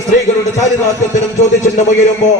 സ്ത്രീകളുടെ ചാരിതാർത്ഥ്യത്തിനും ചോദ്യചിഹ്നം ഉയരുമ്പോ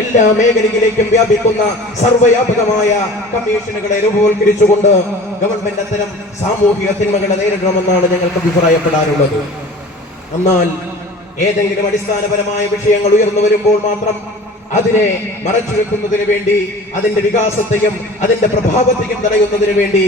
എല്ലാ മേഖലയിലേക്കും വ്യാപിക്കുന്ന സർവ്വവ്യാപകമായ കമ്മീഷനുകളെ രൂപവൽക്കരിച്ചുകൊണ്ട് ഗവൺമെന്റ് അത്തരം സാമൂഹിക തിന്മകളെ നേരിടണമെന്നാണ് ഞങ്ങൾക്ക് അഭിപ്രായപ്പെടാനുള്ളത്. എന്നാൽ ഏതെങ്കിലും അടിസ്ഥാനപരമായ വിഷയങ്ങൾ ഉയർന്നു വരുമ്പോൾ മാത്രം അതിനെ മറച്ചുവെക്കുന്നതിന് വേണ്ടി, അതിന്റെ വികാസത്തെയും അതിന്റെ പ്രഭാവത്തെയും തടയുന്നതിന് വേണ്ടി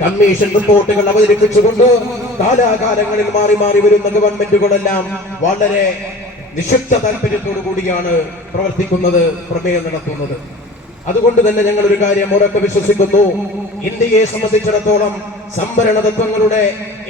കമ്മീഷൻ റിപ്പോർട്ടുകൾ അവതരിപ്പിച്ചുകൊണ്ട് കാലാകാലങ്ങളിൽ മാറി മാറി വരുന്ന ഗവൺമെന്റുകളെല്ലാം വളരെ നിക്ഷിപ്ത താല്പര്യത്തോടു കൂടിയാണ് പ്രവർത്തിക്കുന്നത്, പ്രമേയം നടത്തുന്നത്. അതുകൊണ്ട് തന്നെ ഞങ്ങൾ ഒരു കാര്യം ഉറക്കെ വിശ്വസിക്കുന്നു. ഇന്ത്യയെ സംബന്ധിച്ചിടത്തോളം സംവരണ തത്വങ്ങളുടെ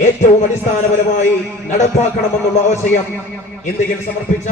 ഏറ്റവും അടിസ്ഥാനപരമായി നടപ്പാക്കണമെന്നുള്ള ആശയം ഇന്ത്യയിൽ സമർപ്പിച്ച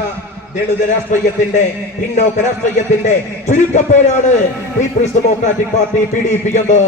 ദളിത് രാഷ്ട്രീയത്തിന്റെ, പിന്നോക്ക രാഷ്ട്രീയത്തിന്റെ ചുരുക്കപ്പേരാണ് പീപ്പിൾസ് ഡെമോക്രാറ്റിക് പാർട്ടി PDP എന്ന്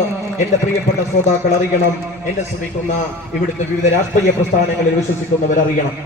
എന്റെ പ്രിയപ്പെട്ട ശ്രോതാക്കൾ അറിയണം. എന്നെ ശ്രമിക്കുന്ന ഇവിടുത്തെ വിവിധ രാഷ്ട്രീയ പ്രസ്ഥാനങ്ങളിൽ വിശ്വസിക്കുന്നവർ അറിയണം.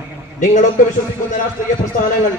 നിങ്ങളൊക്കെ വിശ്വസിക്കുന്ന രാഷ്ട്രീയ പ്രസ്ഥാനങ്ങൾ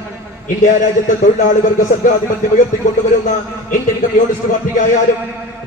ഇന്ത്യ രാജ്യത്തെ തൊഴിലാളി വർഗ സർഗാധിപത്യം ഉയർത്തിക്കൊണ്ടുവരുന്ന ഇന്ത്യൻ കമ്മ്യൂണിസ്റ്റ് പാർട്ടിയായാലും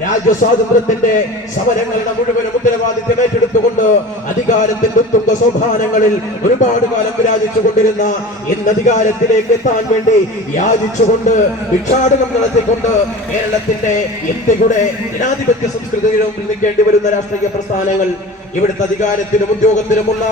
രാജ്യ സ്വാതന്ത്ര്യത്തിന്റെ സമരങ്ങളുടെ മുഴുവനും ഉത്തരവാദിത്വം ഏറ്റെടുത്തുകൊണ്ട് അധികാരത്തിന്റെ ഉത്തുംഗ സോപാനങ്ങളിൽ ഒരുപാട് കാലം വിരാജിച്ചു കൊണ്ടിരുന്ന ഇന്ന് അധികാരത്തിലേക്ക് എത്താൻ വേണ്ടി യാചിച്ചുകൊണ്ട് ഭിക്ഷാടനം നടത്തിക്കൊണ്ട് കേരളത്തിന്റെ ഇന്ത്യയുടെ ജനാധിപത്യ സംസ്കൃതിയിലും നിൽക്കേണ്ടി വരുന്ന രാഷ്ട്രീയ പ്രസ്ഥാനങ്ങൾ ഇവിടുത്തെ അധികാരത്തിനും ഉദ്യോഗത്തിനുമുള്ള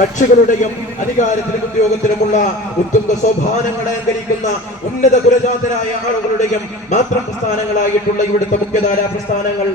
കക്ഷികളുടെയും അധികാരത്തിനും ഉദ്യോഗത്തിനുമുള്ള ഉത്തുംഗ സോപാനങ്ങളെ അലങ്കരിക്കുന്ന ഉന്നത കുലജാതരായ ആളുകളുടെയും മാത്രം പ്രസ്ഥാനങ്ങളായിട്ടുള്ള ഇവിടുത്തെ മുഖ്യധാരാ പ്രസ്ഥാനങ്ങൾ,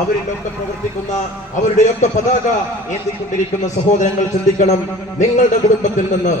അവരിലൊക്കെ പ്രവർത്തിക്കുന്ന, അവരുടെയൊക്കെ പതാക ഏന്തിക്കൊണ്ടിരിക്കുന്ന സഹോദരങ്ങൾ ചിന്തിക്കണം. നിങ്ങളുടെ കുടുംബത്തിൽ നിന്ന്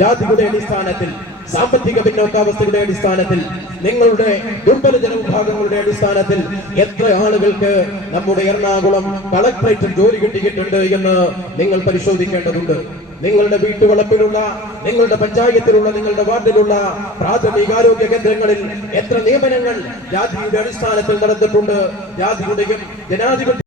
ജാതിയുടെ അടിസ്ഥാനത്തിൽ, സാമ്പത്തിക പിന്നോക്കാവസ്ഥയുടെ അടിസ്ഥാനത്തിൽ, നിങ്ങളുടെ ദുർബല ജനവിഭാഗങ്ങളുടെ അടിസ്ഥാനത്തിൽ എത്ര ആളുകൾക്ക് നമ്മുടെ എറണാകുളം കളക്ടറേറ്റിൽ ജോലി കിട്ടിയിട്ടുണ്ട് എന്ന് നിങ്ങൾ പരിശോധിക്കേണ്ടതുണ്ട്. നിങ്ങളുടെ വീട്ടുവളപ്പിലുള്ള, നിങ്ങളുടെ പഞ്ചായത്തിലുള്ള, നിങ്ങളുടെ വാർഡിലുള്ള പ്രാഥമികാരോഗ്യ കേന്ദ്രങ്ങളിൽ എത്ര നിയമനങ്ങൾ ജാതിയുടെ അടിസ്ഥാനത്തിൽ നടന്നിട്ടുണ്ട്? ജാതിയുടെയും ജനാധിപത്യ